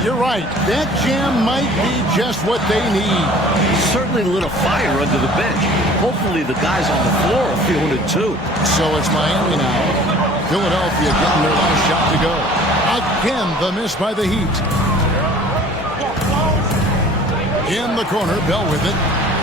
You're right. That jam might be just what they need. Certainly lit a fire under the bench. Hopefully the guys on the floor are feeling it too. So it's Miami now. Philadelphia getting their last shot to go. Again, the miss by the Heat. In the corner, Bell with it.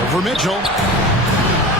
Over Mitchell.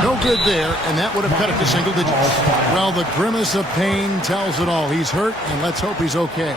No good there, and that would have cut it to single digits. Well, the grimace of pain tells it all. He's hurt, and let's hope he's okay.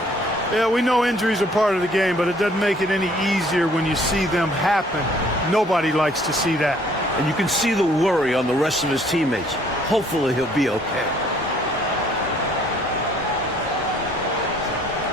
Yeah, we know injuries are part of the game, but it doesn't make it any easier when you see them happen. Nobody likes to see that. And you can see the worry on the rest of his teammates. Hopefully he'll be okay.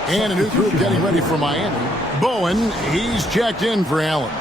And a new group getting ready for Miami. Bowen, he's checked in for Allen.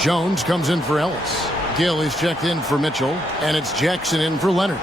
Jones comes in for Ellis. Gill is checked in for Mitchell, and it's Jackson in for Leonard.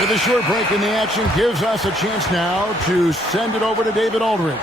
With a short break in the action, gives us a chance now to send it over to David Aldridge.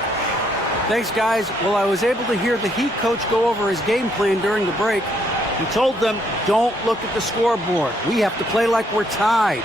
Thanks, guys. Well, I was able to hear the Heat coach go over his game plan during the break. He told them, don't look at the scoreboard. We have to play like we're tied.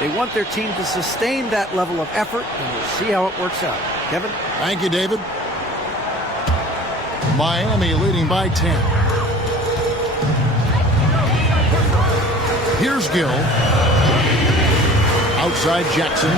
They want their team to sustain that level of effort, and we'll see how it works out. Kevin? Thank you, David. Miami leading by 10. Here's Gill. Outside Jackson.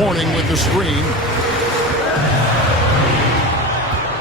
Mourning with the screen.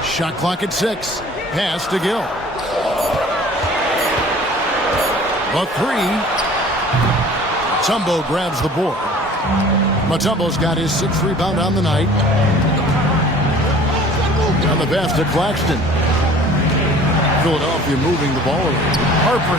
Shot clock at 6. Pass to Gill. A 3. Mutombo grabs the board. Mutombo's got his 6th rebound on the night. On the pass to Claxton. Philadelphia moving the ball around. Harper.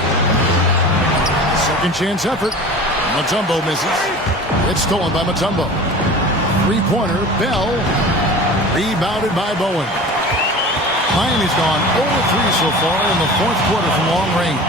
Second chance effort. Mutombo misses. It's stolen by Mutombo. Three-pointer. Bell. Rebounded by Bowen. Miami's gone 0-3 so far in the fourth quarter from long range.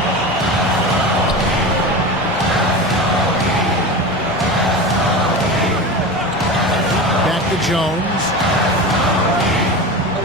Back to Jones.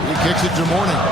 He kicks it to Mourning.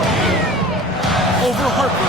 Over Harper.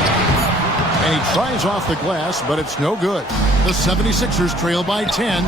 And he tries off the glass, but it's no good. The 76ers trail by 10.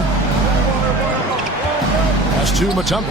Pass to Mutombo.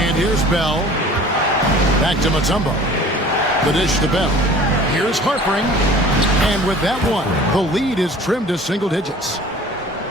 And here's Bell. Back to Mutombo. The dish to Bell. Here's Harpering. And with that one, the lead is trimmed to single digits.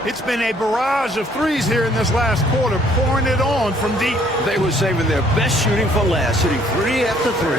It's been a barrage of threes here in this last quarter, pouring it on from deep. They were saving their best shooting for last, hitting 3 after 3.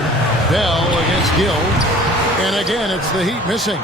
Bell against Gill. And again, it's the Heat missing.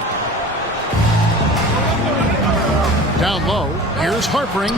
Down low, here's Harpering.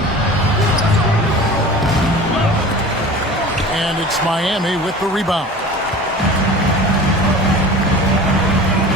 And it's Miami with the rebound.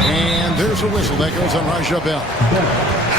And there's a whistle that goes on Raja Bell.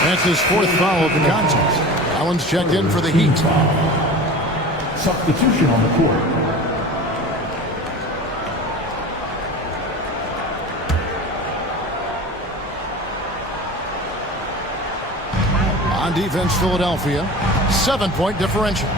That's his 4th foul of the contest. Allen's checked in for the Heat. Substitution on the court. On defense, Philadelphia. 7-point differential.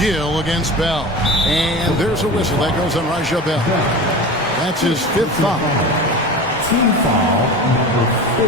Gill against Bell. And there's a whistle that goes on Raja Bell. That's his 5th foul. Team foul number 4.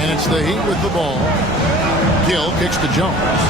And it's the Heat with the ball. Gill kicks to Jones.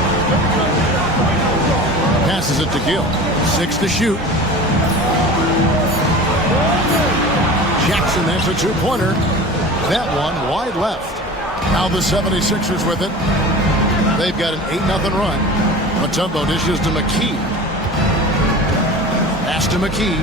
Passes it to Gill. 6 to shoot. Jackson, that's a 2-pointer. That one wide left. Now the 76ers with it. They've got an 8-0 run. Mutombo dishes to McKee. Pass to McKee.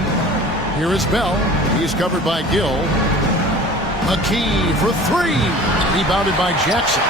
Here is Bell. He's covered by Gill. McKee for 3. Rebounded by Jackson.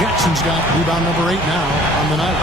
Jackson's got rebound number 8 now on the night.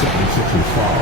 76ers foul.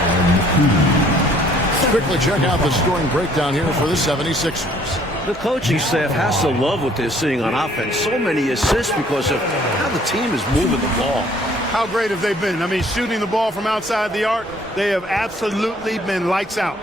And McKee. Quickly check out the scoring breakdown here for the 76ers. The coaching staff has to love what they're seeing on offense. So many assists because of how the team is moving the ball. How great have they been? I mean, shooting the ball from outside the arc, they have absolutely been lights out.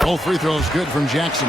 Both free throws good from Jackson.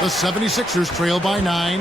The 76ers trail by 9.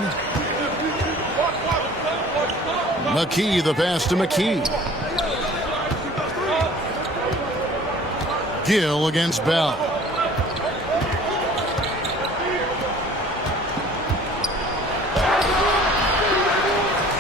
McKee, the pass to McKee. Gill against Bell.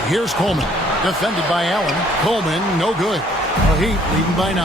Here's Coleman, defended by Allen. Coleman, no good. The Heat leading by 9.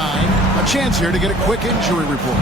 A chance here to get a quick injury report.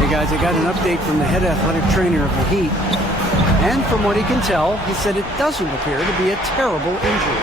Hey guys, I got an update from the head athletic trainer of the Heat. And from what he can tell, he said it doesn't appear to be a terrible injury.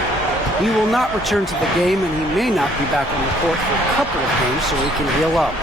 He will not return to the game, and he may not be back on the court for a couple of games so he can heal up.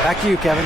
Back to you, Kevin.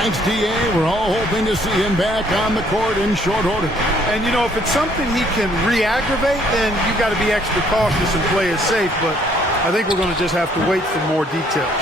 Thanks, D.A. We're all hoping to see him back on the court in short order. And, you know, if it's something he can re-aggravate, then you got to be extra cautious and play it safe. But I think we're going to just have to wait for more details.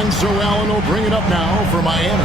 And so Allen will bring it up now for Miami.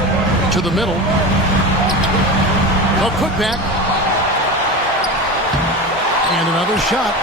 To the middle. A putback. And another shot.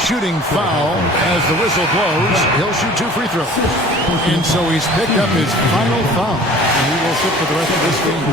Shooting foul as the whistle blows. He'll shoot 2 free throws. And so he's picked up his final foul. And he will sit for the rest of this game.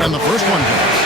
And the first one goes.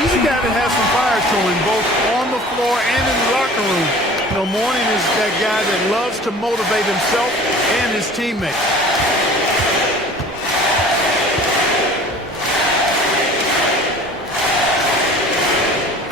He's a guy that has some fire to him, both on the floor and in the locker room. You know, Mourning is that guy that loves to motivate himself and his teammates.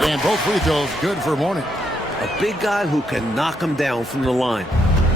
And both free throws good for Mourning. A big guy who can knock him down from the line.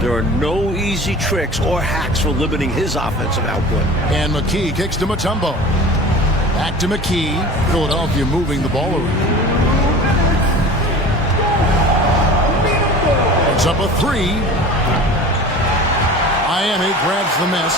There are no easy tricks or hacks for limiting his offensive output. And McKee kicks to Mutombo. Back to McKee. Philadelphia moving the ball around. It's up a 3. Miami grabs the miss.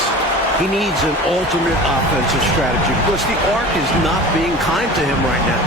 He needs an alternate offensive strategy because the arc is not being kind to him right now.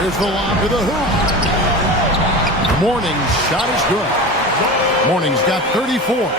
Here's the lob to the hoop. Mourning's shot is good. Mourning's got 34.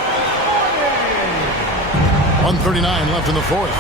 1:39 left in the 4th.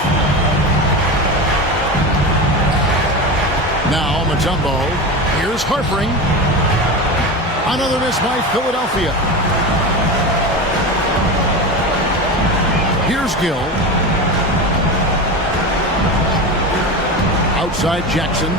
Now Mutombo. Here's Harpering. Another miss by Philadelphia. Here's Gill. Outside Jackson.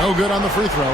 No good on the free throw.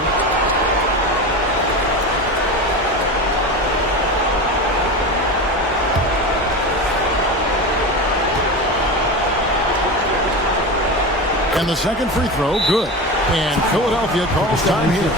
And the second free throw, good. And Philadelphia calls time here.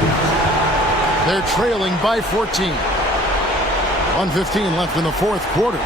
They're trailing by 14. 1:15 left in the fourth quarter.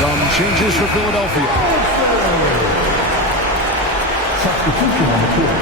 Some changes for Philadelphia. Substitution on the court.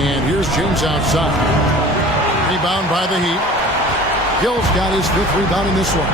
And here's James outside. Rebound by the Heat. Gill's got his fifth rebound in this one.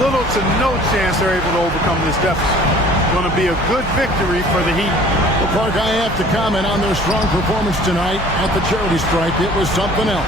Little to no chance they're able to overcome this deficit. Going to be a good victory for the Heat. Well, Park, I have to comment on their strong performance tonight at the charity stripe. It was something else.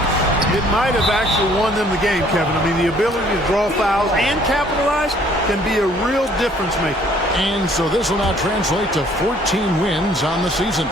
It might have actually won them the game, Kevin. I mean, the ability to draw fouls and capitalize can be a real difference maker. And so this will now translate to 14 wins on the season.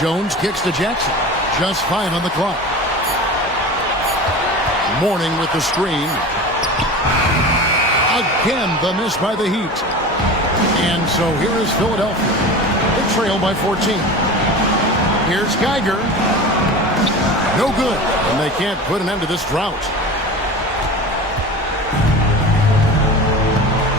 Jones kicks to Jackson. Just 5 on the clock. Mourning with the screen. Again, the miss by the Heat. And so here is Philadelphia. They trail by 14. Here's Geiger. No good. And they can't put an end to this drought.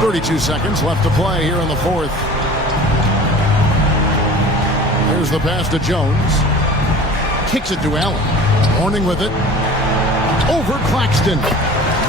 32 seconds left to play here in the fourth. Here's the pass to Jones. Kicks it to Allen. Mourning with it. Over Claxton.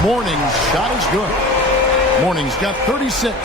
Mourning's shot is good. Mourning's got 36.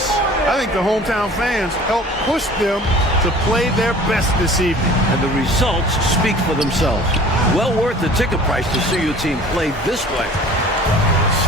I think the hometown fans helped push them to play their best this evening. And the results speak for themselves. Well worth the ticket price to see your team play this way.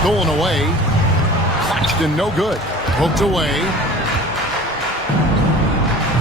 Stolen away. Claxton no good. Hooked away.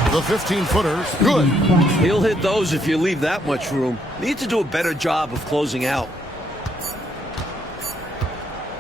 The 15-footer, good. He'll hit those if you leave that much room. Need to do a better job of closing out.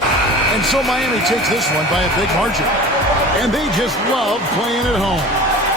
And so Miami takes this one by a big margin. And they just love playing at home.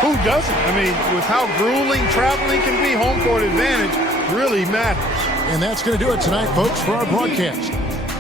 Who doesn't? I mean, with how grueling traveling can be, home court advantage really matters. And that's going to do it tonight, folks, for our broadcast.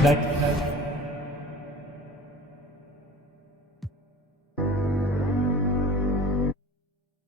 Next.